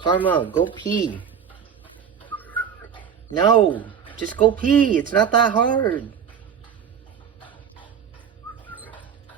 Karma, go pee. No, just go pee. It's not that hard.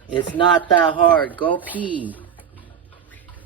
It's not that hard. Go pee.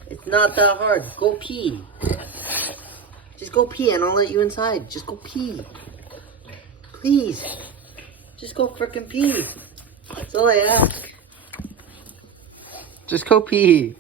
It's not that hard. Go pee. Just go pee and I'll let you inside. Just go pee. Please. Just go frickin' pee. That's all I ask. Just go pee.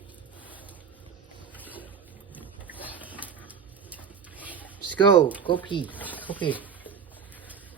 Just go. Go pee. Go pee.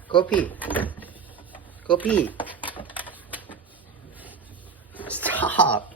Go pee. Go pee. Stop.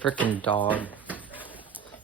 Frickin' dog.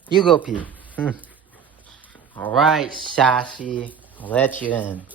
You go pee. Alright, sassy. I'll let you in.